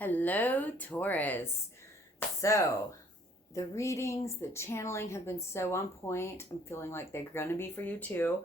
Hello, Taurus. So, the readings, the channeling have been so on point. I'm feeling like they're going to be for you too.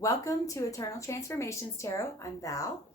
Welcome to Eternal Transformations Tarot. I'm Val.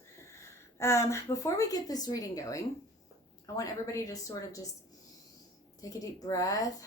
Before we get this reading going, I want everybody to sort of just take a deep breath.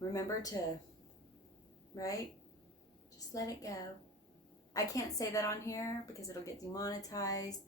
Remember to, just let it go. I can't say that on here because it'll get demonetized.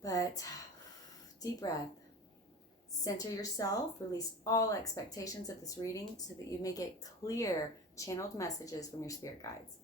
But deep breath. Center yourself. Release all expectations of this reading so that you may get clear channeled messages from your spirit guides.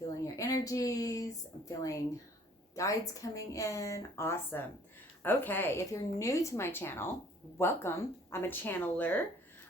Feeling your energies. I'm feeling guides coming in. Awesome. Okay, if you're new to my channel, welcome. I'm a channeler.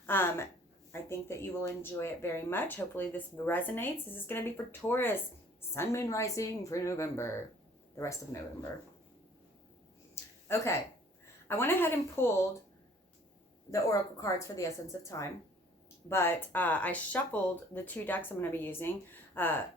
I think that you will enjoy it very much. Hopefully this resonates. This is going to be for Taurus, Sun, Moon, Rising for November. The rest of November. Okay, I went ahead and pulled the oracle cards for the essence of time, but I shuffled the two decks I'm going to be using.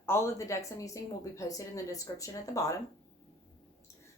All of the decks I'm using will be posted in the description at the bottom.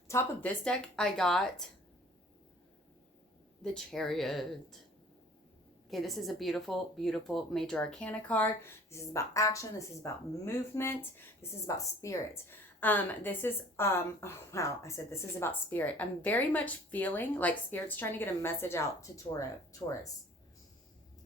Top of this deck, I got the Chariot. Okay, this is a beautiful, beautiful Major Arcana card. This is about action. This is about movement. This is about spirit. This is this is about spirit. I'm very much feeling like spirit's trying to get a message out to Taurus.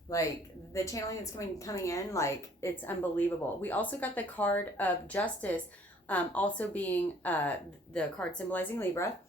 Like the channeling that's coming in, like it's unbelievable. We also got the card of Justice, also being the card symbolizing Libra.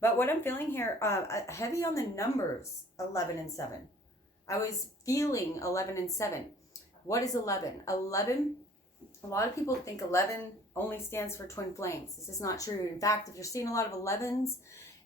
But what I'm feeling here, heavy on the numbers 11 and 7. I was feeling 11 and 7. What is 11? 11, a lot of people think 11 only stands for twin flames. This is not true. In fact, if you're seeing a lot of 11s,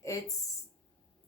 it's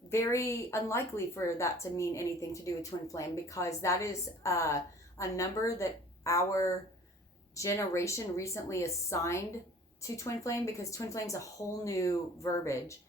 very unlikely for that to mean anything to do with twin flame, because that is a number that our generation recently assigned to twin flame, because twin flame is a whole new verbiage.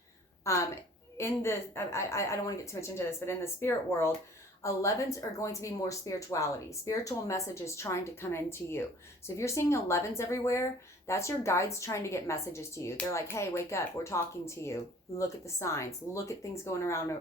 I don't want to get too much into this, but in the spirit world, 11s are going to be more spirituality, spiritual messages trying to come into you. So if you're seeing 11s everywhere, that's your guides trying to get messages to you. They're like, hey, wake up. We're talking to you. Look at the signs. Look at things going around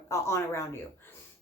you.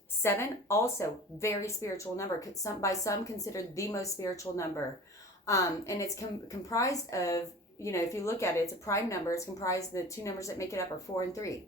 7, also very spiritual number. By some considered the most spiritual number. And it's comprised of, if you look at it, it's a prime number. It's comprised, the two numbers that make it up are 4 and 3.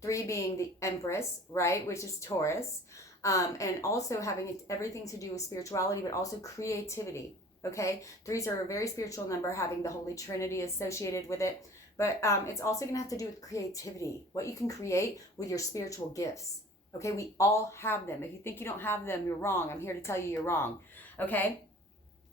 3 being the Empress, right, which is Taurus, and also having everything to do with spirituality, but also creativity, okay? 3s are a very spiritual number, having the Holy Trinity associated with it, but it's also going to have to do with creativity, what you can create with your spiritual gifts, okay? We all have them. If you think you don't have them, you're wrong. I'm here to tell you you're wrong, okay?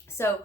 So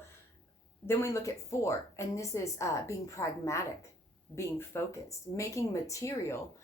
then we look at 4, and this is being pragmatic, being focused, making material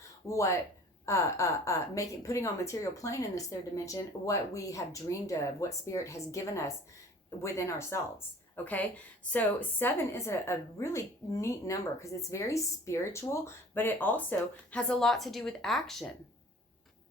putting on material plane in this third dimension what we have dreamed of, what spirit has given us within ourselves. Okay, so 7 is a really neat number because it's very spiritual, but it also has a lot to do with action.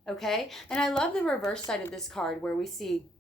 Okay, and I love the reverse side of this card where we see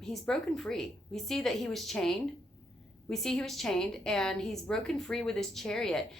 he's broken free. We see that he was chained. And he's broken free with his chariot.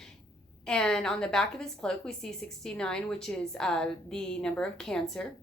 And on the back of his cloak, we see 69, which is the number of Cancer.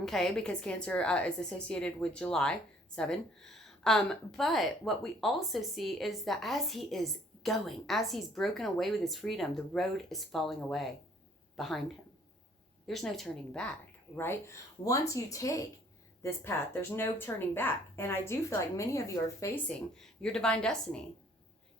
Okay, because Cancer is associated with July 7. But what we also see is that as he's broken away with his freedom, the road is falling away behind him. There's no turning back, right? Once you take this path, there's no turning back. And I do feel like many of you are facing your divine destiny.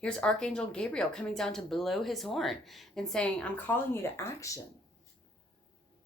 Here's Archangel Gabriel coming down to blow his horn and saying, I'm calling you to action.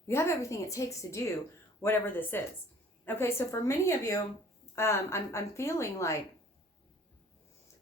You have everything it takes to do whatever this is. Okay, so for many of you, I'm feeling like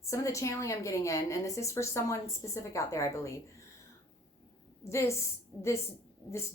some of the channeling I'm getting in, and this is for someone specific out there, I believe, this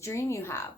dream you have,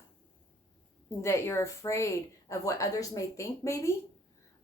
that you're afraid of what others may think maybe,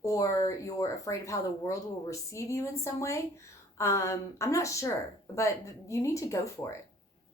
or you're afraid of how the world will receive you in some way. I'm not sure, but you need to go for it,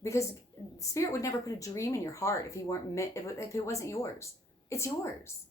because Spirit would never put a dream in your heart if it wasn't yours. It's yours,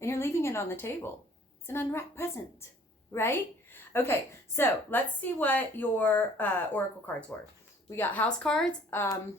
and you're leaving it on the table. It's an unwrapped present, right? Okay, so let's see what your oracle cards were. We got house cards. I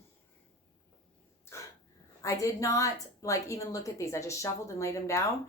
did not like even look at these. I just shuffled and laid them down.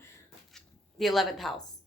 The 11th house.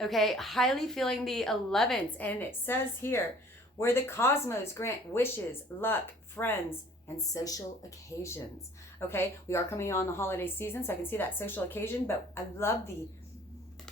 Okay, highly feeling the 11th. And it says here, where the cosmos grant wishes, luck, friends, and social occasions. Okay, we are coming on the holiday season, so I can see that social occasion, but I love the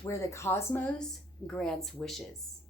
where the cosmos grants wishes.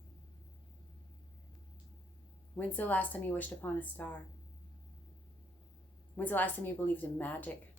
When's the last time you wished upon a star? When's the last time you believed in magic?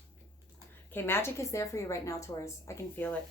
Okay, magic is there for you right now, Taurus. I can feel it.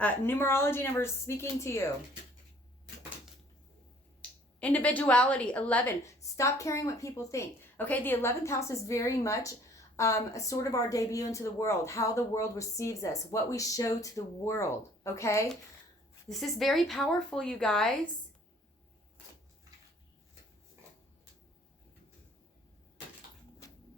Numerology numbers speaking to you. Individuality, 11. Stop caring what people think. Okay, the 11th house is very much sort of our debut into the world, how the world receives us, what we show to the world, okay? This is very powerful, you guys.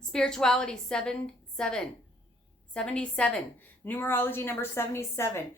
Spirituality, 77. Numerology number 77.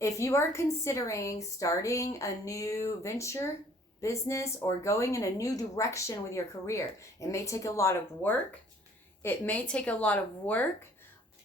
If you are considering starting a new venture, business, or going in a new direction with your career, it may take a lot of work.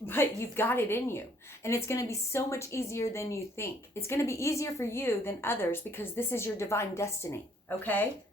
But you've got it in you. And it's going to be so much easier than you think. It's going to be easier for you than others because this is your divine destiny. Okay?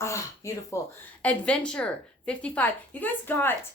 Ah, beautiful. Adventure, 55. You guys got,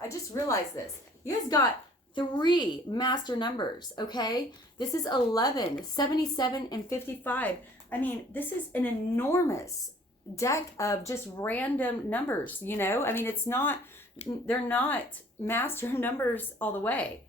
I just realized this. You guys got 3 master numbers, okay? This is 11, 77, and 55. I mean, this is an enormous deck of just random numbers, you know? I mean, it's not, they're not master numbers all the way,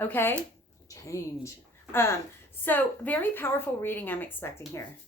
okay? Change. So very powerful reading I'm expecting here.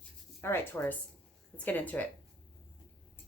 All right, Taurus, let's get into it.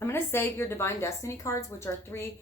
I'm going to save your Divine Destiny cards, which are 3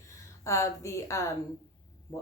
of the,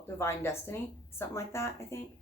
Divine Destiny, something like that, I think,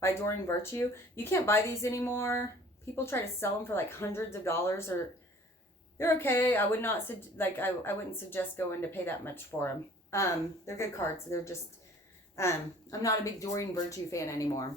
by Doreen Virtue. You can't buy these anymore. People try to sell them for like hundreds of dollars, or they're okay. I would not, I wouldn't suggest going to pay that much for them. They're good cards. They're just, I'm not a big Doreen Virtue fan anymore.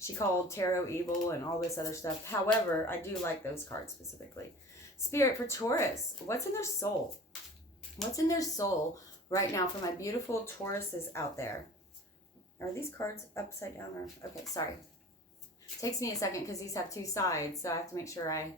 She called tarot evil and all this other stuff. However, I do like those cards specifically. Spirit for Taurus, what's in their soul? What's in their soul right now for my beautiful Tauruses out there? Are these cards upside down? Or okay, sorry. Takes me a second because these have 2 sides, so I have to make sure I'm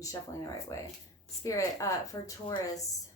shuffling the right way. Spirit for Taurus,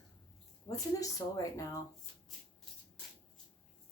what's in their soul right now?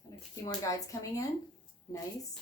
Got a few more guides coming in. Nice.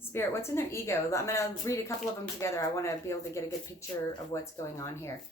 Spirit, what's in their ego? I'm going to read a couple of them together. I want to be able to get a good picture of what's going on here.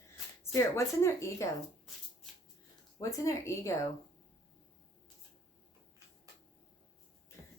Spirit, what's in their ego? What's in their ego?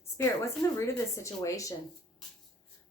Spirit, what's in the root of this situation?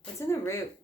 What's in the root?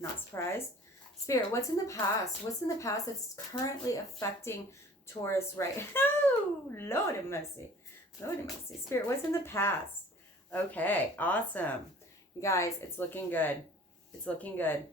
Not surprised. Spirit, what's in the past? What's in the past that's currently affecting Taurus right? Oh, Lord have mercy. Lord have mercy. Spirit, what's in the past? Okay, awesome. You guys, it's looking good. It's looking good.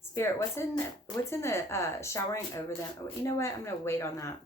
Spirit, what's in the showering over them? Oh, you know what? I'm going to wait on that.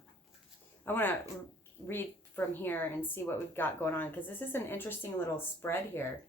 I want to read from here and see what we've got going on, because this is an interesting little spread here.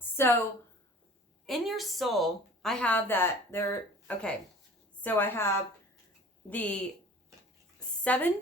So, in your soul, I have that there. Okay, so I have the 7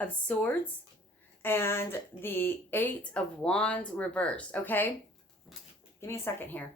of Swords and the 8 of Wands reversed, okay? Give me a second here.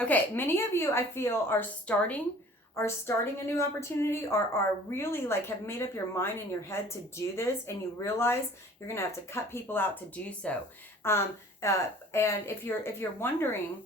Okay, many of you, I feel, are starting a new opportunity, or are really like have made up your mind in your head to do this, and you realize you're going to have to cut people out to do so. And if you're wondering,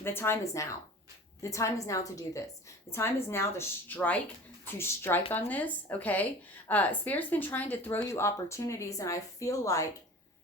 the time is now. The time is now to do this. The time is now to strike on this, okay? Spirit's been trying to throw you opportunities, and I feel like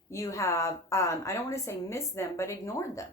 you have, I don't want to say missed them, but ignored them.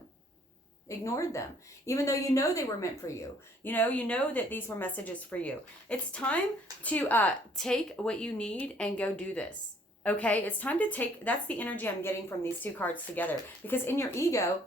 Ignored them. Even though you know they were meant for you. You know that these were messages for you. It's time to take what you need and go do this. Okay? It's time to take, that's the energy I'm getting from these 2 cards together. Because in your ego,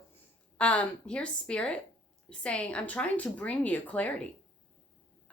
Here's Spirit saying, I'm trying to bring you clarity.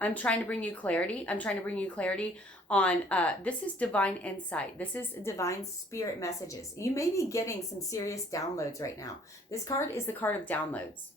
I'm trying to bring you clarity. I'm trying to bring you clarity on, this is divine insight. This is divine spirit messages. You may be getting some serious downloads right now. This card is the card of downloads.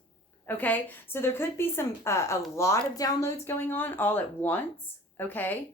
Okay. So there could be a lot of downloads going on all at once. Okay.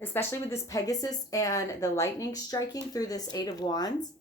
Especially with this Pegasus and the lightning striking through this Eight of Wands.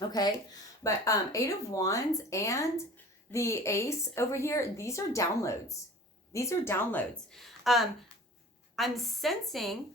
Okay. But, Eight of Wands and the Ace over here, these are downloads. These are downloads. I'm sensing,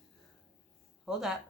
hold up.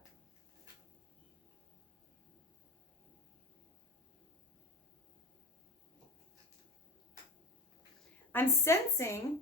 I'm sensing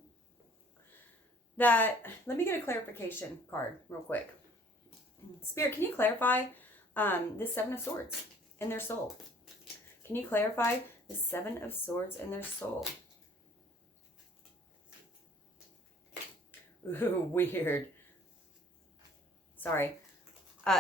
that, let me get a clarification card real quick. Spirit, can you clarify the Seven of Swords in their soul? Can you clarify the Seven of Swords in their soul? Ooh, weird. Sorry.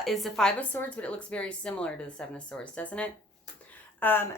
Is the Five of Swords, but it looks very similar to the Seven of Swords, doesn't it?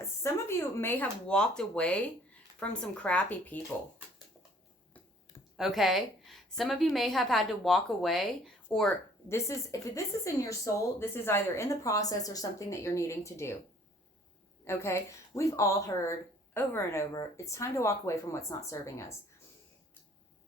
Some of you may have walked away from some crappy people. Okay? Some of you may have had to walk away, or if this is in your soul, this is either in the process or something that you're needing to do. Okay? We've all heard over and over, it's time to walk away from what's not serving us.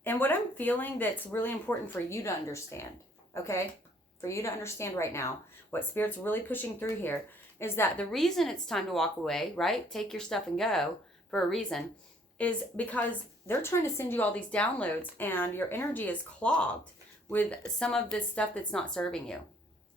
And what I'm feeling that's really important for you to understand, okay? For you to understand right now, what Spirit's really pushing through here is that the reason it's time to walk away, right? Take your stuff and go for a reason, is because they're trying to send you all these downloads and your energy is clogged with some of this stuff that's not serving you.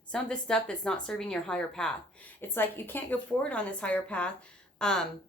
Some of this stuff that's not serving your higher path. It's like you can't go forward on this higher path and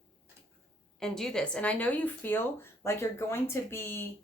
do this. And I know you feel like you're going to be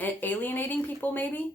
alienating people maybe,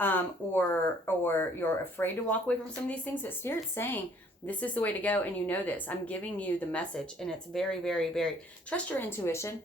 or you're afraid to walk away from some of these things, but Spirit's saying this is the way to go, and you know this. I'm giving you the message, and it's very, very, very, trust your intuition.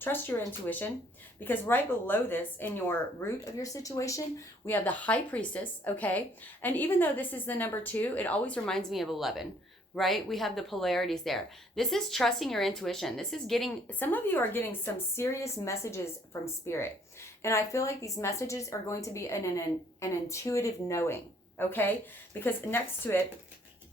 Trust your intuition, because right below this, in your root of your situation, we have the High Priestess, okay? And even though this is the number 2, it always reminds me of 11. Right? We have the polarities there. This is trusting your intuition. This is some of you are getting some serious messages from Spirit. And I feel like these messages are going to be an intuitive knowing, okay? Because next to it,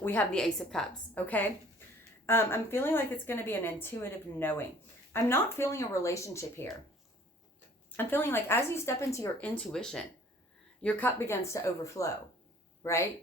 we have the Ace of Cups, okay? I'm feeling like it's going to be an intuitive knowing. I'm not feeling a relationship here. I'm feeling like as you step into your intuition, your cup begins to overflow, right?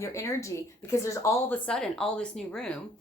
Your energy, because there's all of a sudden all this new room,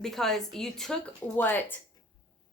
because you took what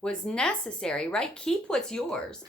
was necessary, right? Keep what's yours,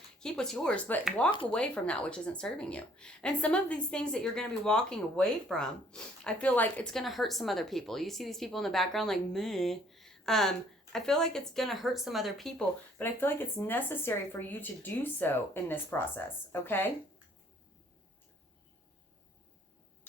but walk away from that which isn't serving you. And some of these things that you're going to be walking away from, I feel like it's going to hurt some other people. You see these people in the background like me. I feel like it's going to hurt some other people, but I feel like it's necessary for you to do so in this process, okay?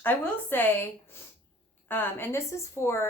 I will say, and this is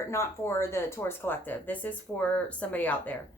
not for the Taurus Collective. This is for somebody out there.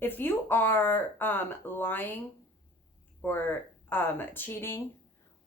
If you are lying or cheating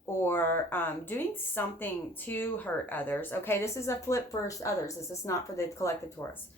or doing something to hurt others, okay, this is a flip for others. This is not for the collective Taurus.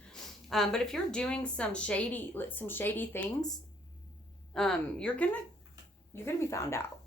But if you're doing some shady things, you're gonna be found out.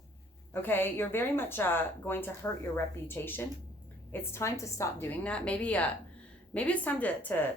Okay, you're very much going to hurt your reputation. It's time to stop doing that. Maybe it's time to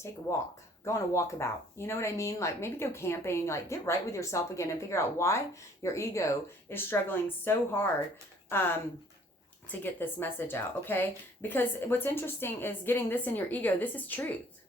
take a walk. Go on a walkabout. You know what I mean? Like maybe go camping, like get right with yourself again and figure out why your ego is struggling so hard to get this message out, okay? Because what's interesting is getting this in your ego. This is truth,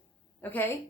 okay?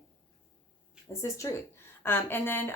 This is truth. And then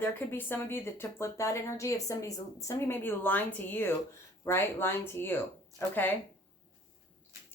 there could be some of you that to flip that energy if somebody may be lying to you, right? Lying to you, okay?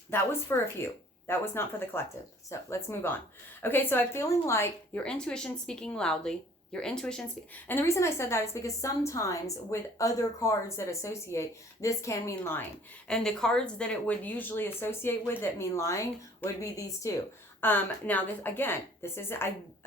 That was for a few. That was not for the collective. So let's move on. Okay, so I'm feeling like your intuition speaking loudly. Your intuition and the reason I said that is because sometimes with other cards that associate, this can mean lying. And the cards that it would usually associate with that mean lying would be these two. Now,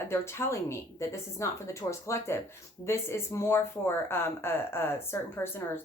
they're telling me that this is not for the Taurus Collective. This is more for a certain person or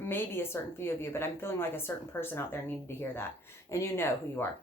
maybe a certain few of you, but I'm feeling like a certain person out there needed to hear that. And you know who you are.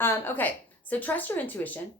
Okay, so trust your intuition.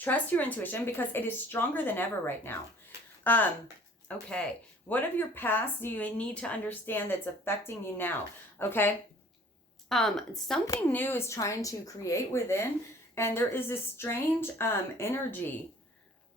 Trust your intuition because it is stronger than ever right now. Okay. What of your past do you need to understand that's affecting you now? Okay. Something new is trying to create within, and there is this strange energy.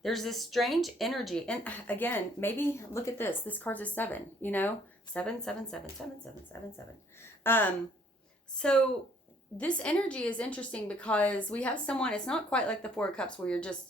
There's this strange energy. And again, maybe look at this. This card's a 7, you know? 7, 7, 7, 7, 7, 7, 7. So this energy is interesting because we have someone, it's not quite like the 4 of Cups where you're just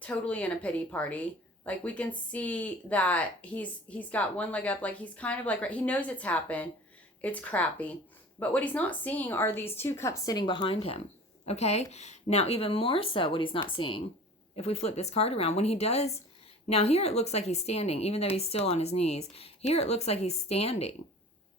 totally in a pity party. Like we can see that he's got one leg up, like he's kind of like, he knows it's happened. It's crappy. But what he's not seeing are these 2 cups sitting behind him. Okay? Now, even more so what he's not seeing, if we flip this card around, when he does, now here it looks like he's standing, even though he's still on his knees. Here it looks like he's standing,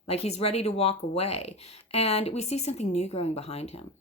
like he's ready to walk away. And we see something new growing behind him.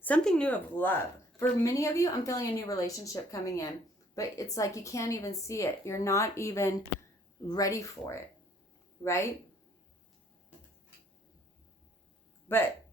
Something new of love. For many of you, I'm feeling a new relationship coming in, but it's like you can't even see it. You're not even ready for it, right? But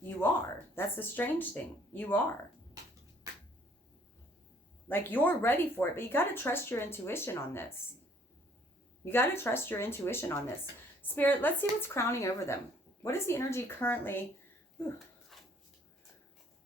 you are. That's the strange thing. You are. Like you're ready for it, but you got to trust your intuition on this. You got to trust your intuition on this. Spirit, let's see what's crowning over them. What is the energy currently?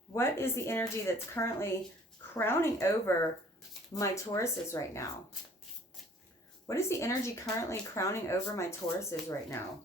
What is the energy that's currently crowning over my Tauruses right now? What is the energy currently crowning over my Tauruses right now?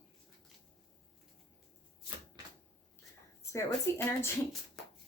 Spirit, what's the energy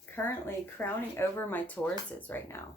currently crowning over my Tauruses right now?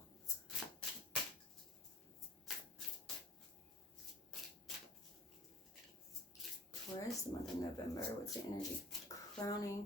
Taurus, the month of November. What's the energy crowning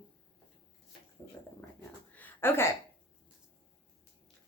over them right now? Okay.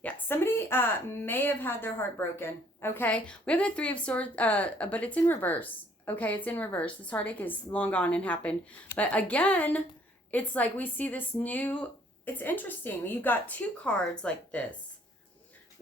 Yeah, somebody may have had their heart broken. Okay. We have the 3 of Swords, but it's in reverse. Okay, it's in reverse. This heartache is long gone and happened. But again, it's like we see this new, it's interesting. You've got 2 cards like this.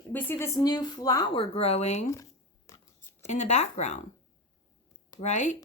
We see this new flower growing in the background, right?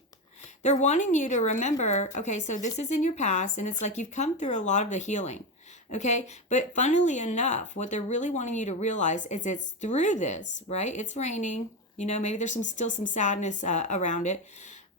They're wanting you to remember, okay, so this is in your past, and it's like you've come through a lot of the healing, okay? But funnily enough, what they're really wanting you to realize is it's through this, right? It's raining, you know, maybe there's still some sadness around it,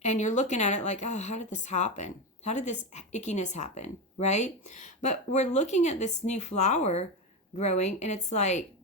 and you're looking at it like, oh, how did this happen? How did this ickiness happen, right? But we're looking at this new flower growing, and it's like,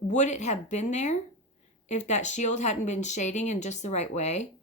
would it have been there if that shield hadn't been shading in just the right way?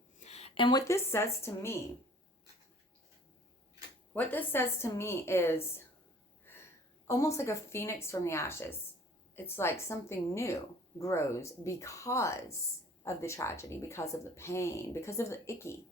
And what this says to me, is almost like a phoenix from the ashes. It's like something new grows because of the tragedy, because of the pain, because of the icky,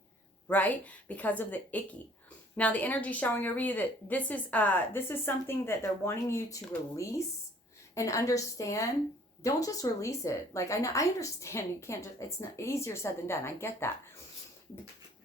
right? Because of the icky. Now the energy showing over you that this is something that they're wanting you to release and understand. Don't just release it. Like I understand you can't just, it's not easier said than done. I get that.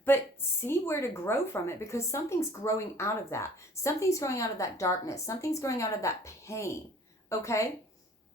But see where to grow from it, because something's growing out of that. Something's growing out of that darkness. Something's growing out of that pain. Okay?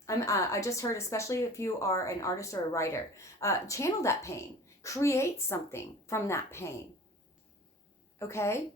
I just heard, especially if you are an artist or a writer, channel that pain. Create something from that pain. Okay?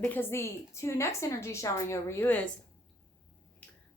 Because the 2 next energy showering over you is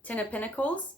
10 of Pentacles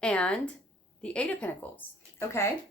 and the 8 of Pentacles. Okay.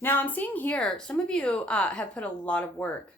Now I'm seeing here, some of you have put a lot of work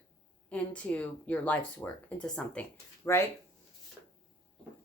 into your life's work, into something, right?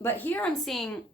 But here I'm seeing,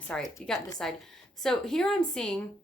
sorry, you got this side. So here I'm seeing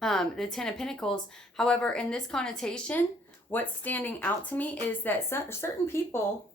the 10 of Pentacles. However, in this connotation, what's standing out to me is that certain people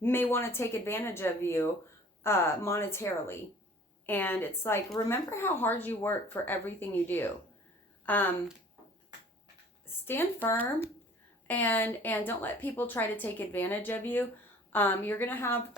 may want to take advantage of you monetarily. And it's like, remember how hard you work for everything you do. Stand firm and don't let people try to take advantage of you. You're going to have,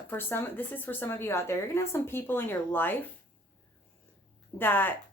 this is for some of you out there, you're going to have some people in your life that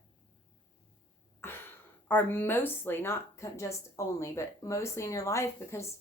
are mostly, not just only, but mostly in your life because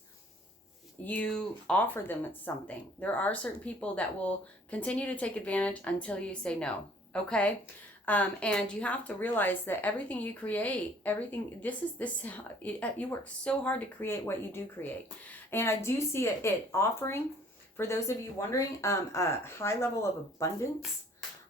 you offer them something. There are certain people that will continue to take advantage until you say no. Okay? And you have to realize that everything you create, you work so hard to create what you do create. And I do see it offering For those of you wondering, a high level of abundance.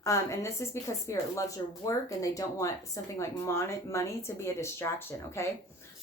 And this is because Spirit loves your work and they don't want something like money to be a distraction, okay?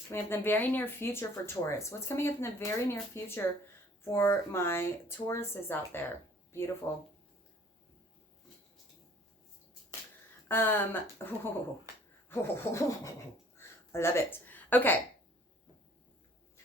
Coming up in the very near future for Taurus. What's coming up in the very near future for my Tauruses out there? Beautiful. Oh, I love it. Okay.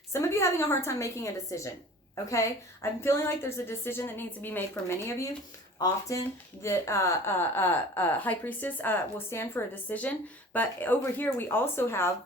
Some of you having a hard time making a decision, okay? I'm feeling like there's a decision that needs to be made for many of you. Often, the High Priestess will stand for a decision. But over here, we also have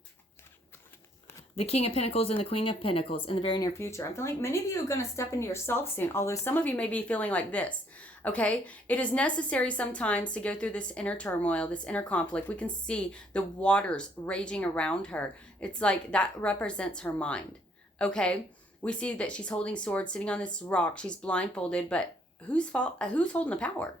the King of Pentacles and the Queen of Pentacles in the very near future. I'm feeling like many of you are going to step into yourself soon, although some of you may be feeling like this, okay? It is necessary sometimes to go through this inner turmoil, this inner conflict. We can see the waters raging around her. It's like that represents her mind, okay? We see that she's holding swords, sitting on this rock. She's blindfolded, but who's holding the power?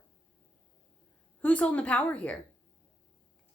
Who's holding the power here?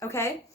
Okay?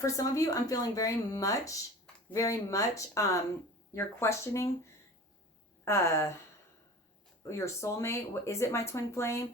For some of you, I'm feeling very much, you're questioning your soulmate. Is it my twin flame?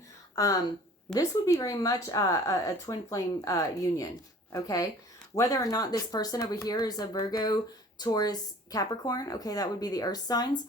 This would be very much a twin flame union, okay? Whether or not this person over here is a Virgo, Taurus, Capricorn, okay, that would be the earth signs.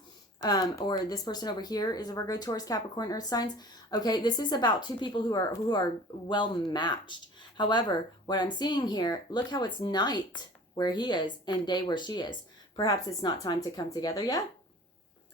Or this person over here is a Virgo, Taurus, Capricorn, earth signs. Okay, this is about two people who are well matched. However, what I'm seeing here, look how it's night where he is and day where she is. Perhaps it's not time to come together yet.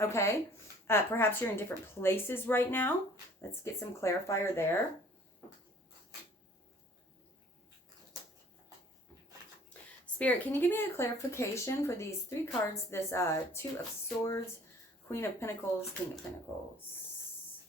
Okay, perhaps you're in different places right now. Let's get some clarifier there. Spirit, can you give me a clarification for these three cards? This Two of Swords, Queen of Pentacles, King of Pentacles.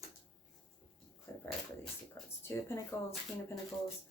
Clarifier for these two cards. Two of Pentacles, Queen of Pentacles,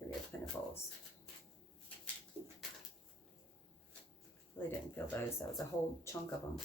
Three of Pentacles. Really didn't feel those. That was a whole chunk of them.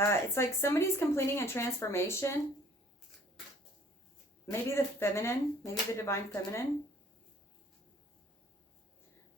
It's like somebody's completing a transformation. Maybe the feminine, maybe the divine feminine.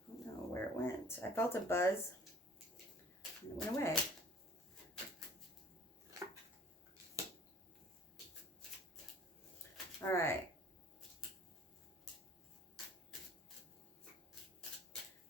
I don't know where it went. I felt a buzz. And it went away. All right.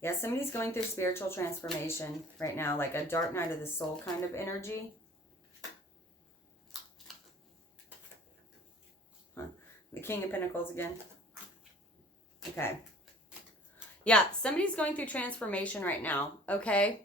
Yeah, somebody's going through spiritual transformation right now, like a dark night of the soul kind of energy. The King of Pentacles again. Okay. Yeah, somebody's going through transformation right now, okay?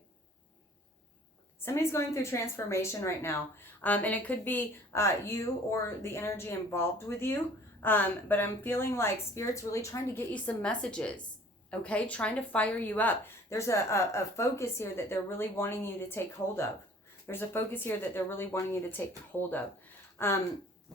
Somebody's going through transformation right now. And it could be you or the energy involved with you. But I'm feeling like Spirit's really trying to get you some messages, okay? Trying to fire you up. There's a focus here that they're really wanting you to take hold of. There's a focus here that they're really wanting you to take hold of.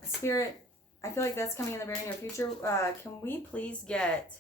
Spirit, I feel like that's coming in the very near future. Can we please get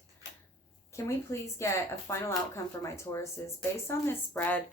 a final outcome for my Tauruses based on this spread,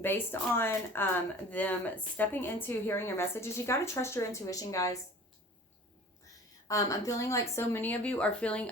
based on them stepping into hearing your messages? You got to trust your intuition, guys. I'm feeling like so many of you are feeling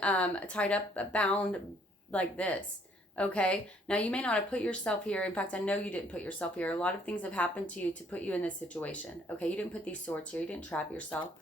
tied up, bound like this. Okay, now you may not have put yourself here. In fact, I know you didn't put yourself here. A lot of things have happened to you to put you in this situation. Okay, you didn't put these swords here. You didn't trap yourself.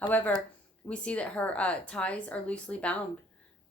However, we see that her ties are loosely bound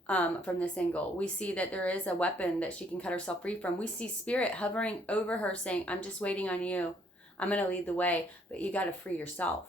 from this angle. We see that there is a weapon that she can cut herself free from. We see Spirit hovering over her saying, I'm just waiting on you. I'm going to lead the way, but you got to free yourself.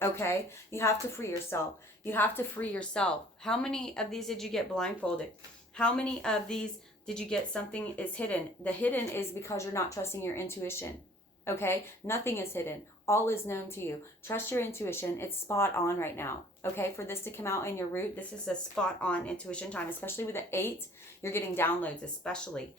Okay, you have to free yourself. You have to free yourself. How many of these did you get blindfolded? How many of these did you get something is hidden? The hidden is because you're not trusting your intuition. Okay, nothing is hidden. All is known to you. Trust your intuition. It's spot on right now. Okay, for this to come out in your root, this is a spot on intuition time, especially with the 8. You're getting downloads, especially.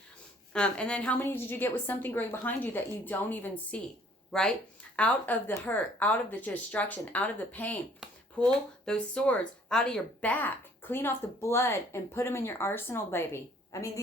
And then how many did you get with something growing behind you that you don't even see, right? Out of the hurt, out of the destruction, out of the pain. Pull those swords out of your back. Clean off the blood and put them in your arsenal, baby. I mean,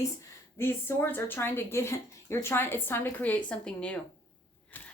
these swords are trying to get, it's time to create something new.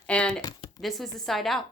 And this was the side out.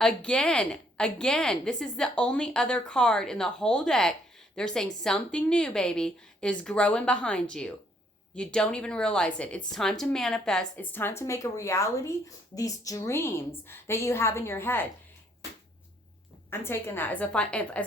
Again, this is the only other card in the whole deck They're saying something new, baby, is growing behind you. You don't even realize it. It's time to manifest. It's time to make a reality these dreams that you have in your head. I'm taking that as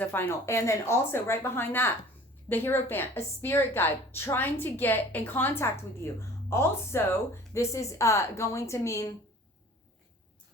a final. And then also right behind that, the Hierophant, a spirit guide trying to get in contact with you. Also, this is going to mean,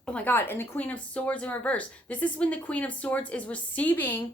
oh my God, and the Queen of Swords in reverse. This is when the Queen of Swords is receiving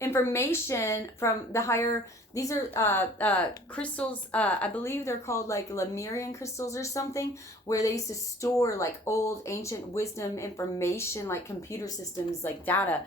information from the higher. These are crystals. I believe they're called like Lemurian crystals or something, where they used to store like old ancient wisdom information, like computer systems, like data.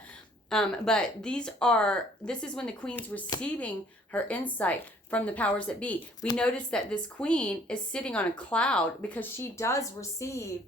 But this is when the Queen's receiving her insight from the powers that be. We notice that this Queen is sitting on a cloud because she does receive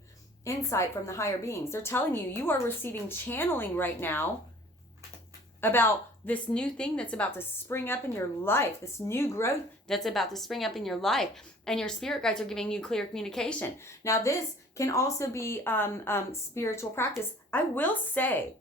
insight from the higher beings. They're telling you, you are receiving channeling right now about this new thing that's about to spring up in your life, this new growth that's about to spring up in your life, and your spirit guides are giving you clear communication. Now, this can also be spiritual practice. I will say,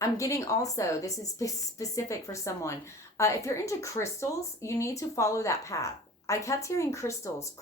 I'm getting also, this is specific for someone. If you're into crystals, you need to follow that path. I kept hearing crystals,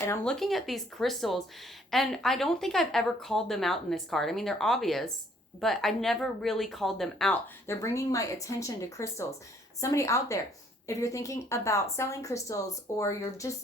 and I'm looking at these crystals, and I don't think I've ever called them out in this card. I mean, they're obvious, but I never really called them out. They're bringing my attention to crystals. Somebody out there, if you're thinking about selling crystals, or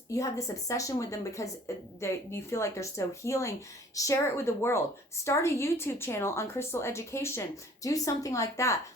you have this obsession with them because you feel like they're so healing, share it with the world. Start a YouTube channel on crystal education. Do something like that.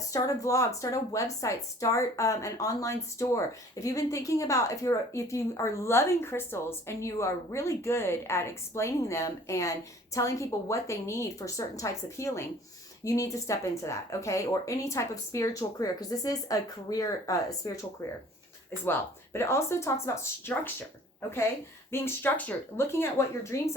Start a vlog, start a website, start an online store. If you've been thinking about, if you are loving crystals and you are really good at explaining them and telling people what they need for certain types of healing, you need to step into that, okay? Or any type of spiritual career, because this is a career, a spiritual career as well. But it also talks about structure, okay? Being structured, looking at what your dreams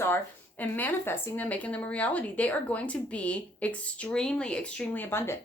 are and manifesting them, making them a reality. They are going to be extremely, extremely abundant.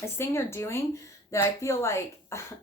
This thing you're doing that I feel like,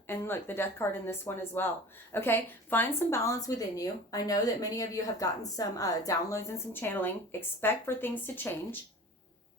and look, the death card in this one as well. Okay, find some balance within you. I know that many of you have gotten some downloads and some channeling. Expect for things to change.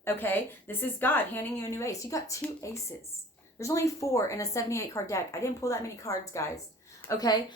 Okay, this is God handing you a new ace. You got 2 aces. There's only 4 in a 78 card deck. I didn't pull that many cards, guys. Okay,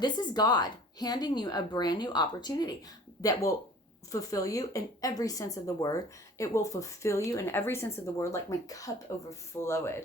this is God handing you a brand new opportunity that will fulfill you in every sense of the word. It will fulfill you in every sense of the word, like my cup overflowed.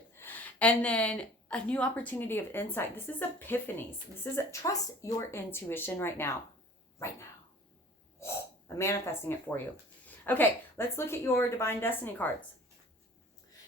And then a new opportunity of insight. This is epiphanies. This is trust your intuition right now. Right now. I'm manifesting it for you. Okay, let's look at your Divine Destiny cards.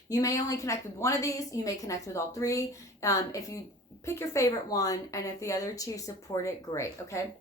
You may only connect with one of these. You may connect with all 3. If you pick your favorite one, and if the other 2 support it, great, okay?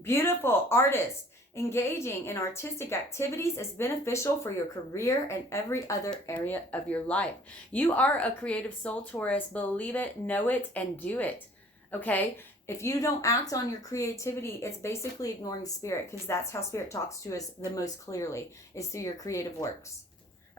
Beautiful artist. Engaging in artistic activities is beneficial for your career and every other area of your life. You are a creative soul, Taurus. Believe it, know it, and do it. Okay? If you don't act on your creativity, it's basically ignoring spirit, because that's how spirit talks to us the most clearly, is through your creative works.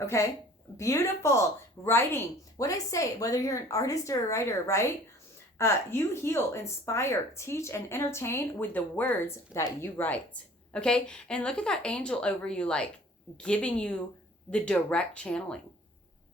Okay? Beautiful. Writing. What I say, whether you're an artist or a writer, right? You heal, inspire, teach, and entertain with the words that you write. Okay? And look at that angel over you, like giving you the direct channeling,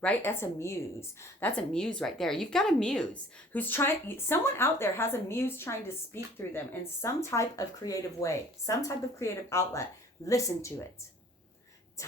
right? That's a muse. That's a muse right there. You've got a muse who's trying, someone out there has a muse trying to speak through them in some type of creative way, some type of creative outlet. Listen to it.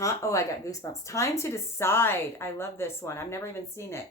Oh, I got goosebumps. Time to decide. I love this one. I've never even seen it.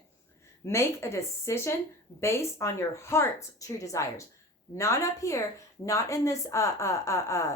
Make a decision based on your heart's true desires. Not up here, not in this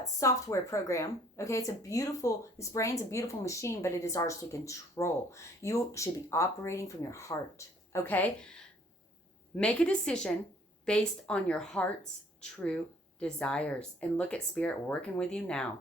software program. Okay, it's a beautiful, this brain's a beautiful machine, but it is ours to control. You should be operating from your heart. Okay? Make a decision based on your heart's true desires. And look at spirit working with you now.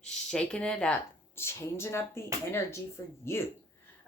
Shaking it up, changing up the energy for you.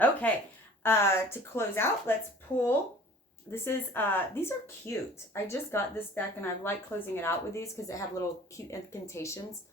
Okay, to close out, let's pull. This is, these are cute. I just got this deck and I like closing it out with these because they have little cute incantations.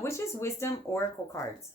Which is Wisdom Oracle cards.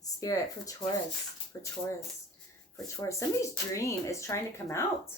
Spirit for Taurus, for Taurus, for Taurus. Somebody's dream is trying to come out.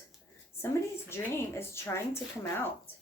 Somebody's dream is trying to come out.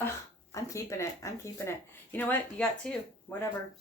Oh, I'm keeping it. I'm keeping it. You know what? You got 2. Whatever.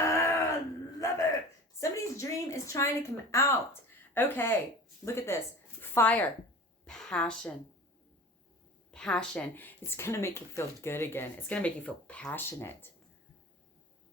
Ah, love it. Somebody's dream is trying to come out. Okay, look at this. Fire, passion. Passion. It's going to make you feel good again. It's going to make you feel passionate.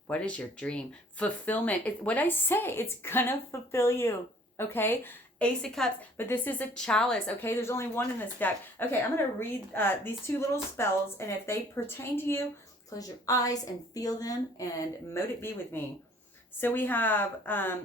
What is your dream? Fulfillment. What I say, it's going to fulfill you. Okay? Ace of Cups. But this is a chalice. Okay? There's only one in this deck. Okay, I'm going to read these two little spells. And if they pertain to you, close your eyes and feel them. And mote it be with me. So we have,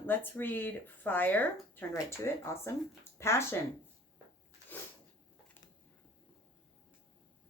let's read fire. Turn right to it. Awesome. Passion.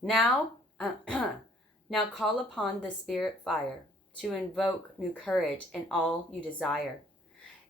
Now, now call upon the spirit fire to invoke new courage and all you desire.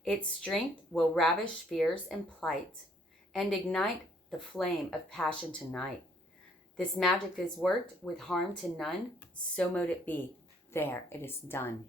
Its strength will ravish fears and plight and ignite the flame of passion tonight. This magic is worked with harm to none, so mote it be. There, it is done.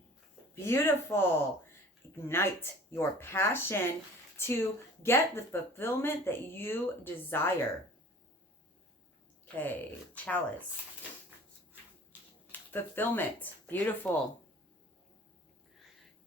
Beautiful. Ignite your passion to get the fulfillment that you desire. Okay, chalice. Fulfillment. Beautiful.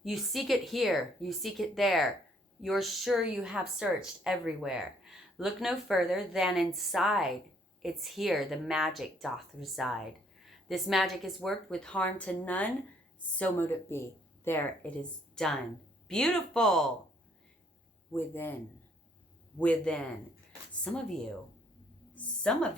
You seek it here. You seek it there. You're sure you have searched everywhere. Look no further than inside. It's here the magic doth reside. This magic is worked with harm to none. So mote it be. There it is done. Beautiful. Within. Within. Some of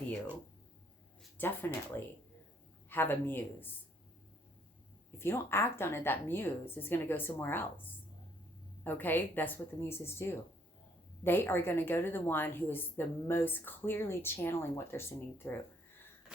you definitely have a muse. If you don't act on it, that muse is going to go somewhere else. Okay? That's what the muses do. They are going to go to the one who is the most clearly channeling what they're sending through.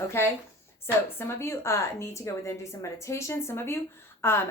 Okay? So some of you need to go within, do some meditation. Some of you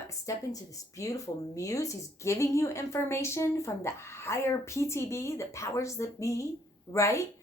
step into this beautiful muse who's giving you information from the higher PTB, the powers that be, right?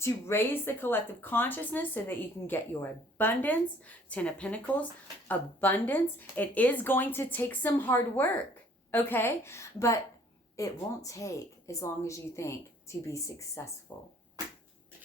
To raise the collective consciousness so that you can get your abundance. 10 of Pentacles, abundance. It is going to take some hard work, okay? But it won't take as long as you think to be successful,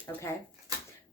okay?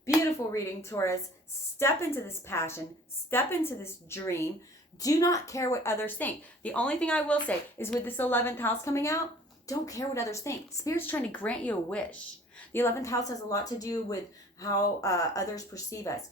Beautiful reading, Taurus. Step into this passion. Step into this dream. Do not care what others think. The only thing I will say is with this 11th house coming out, don't care what others think. Spirit's trying to grant you a wish. The 11th house has a lot to do with how others perceive us.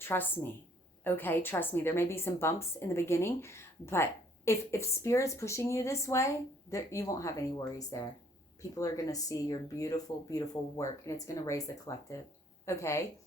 Trust me, okay? Trust me. There may be some bumps in the beginning, but if Spirit's pushing you this way, you won't have any worries there. People are going to see your beautiful, beautiful work, and it's going to raise the collective, okay?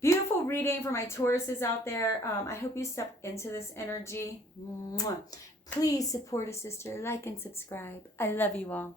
Beautiful reading for my Tauruses out there. I hope you step into this energy. Mwah. Please support a sister, like and subscribe. I love you all.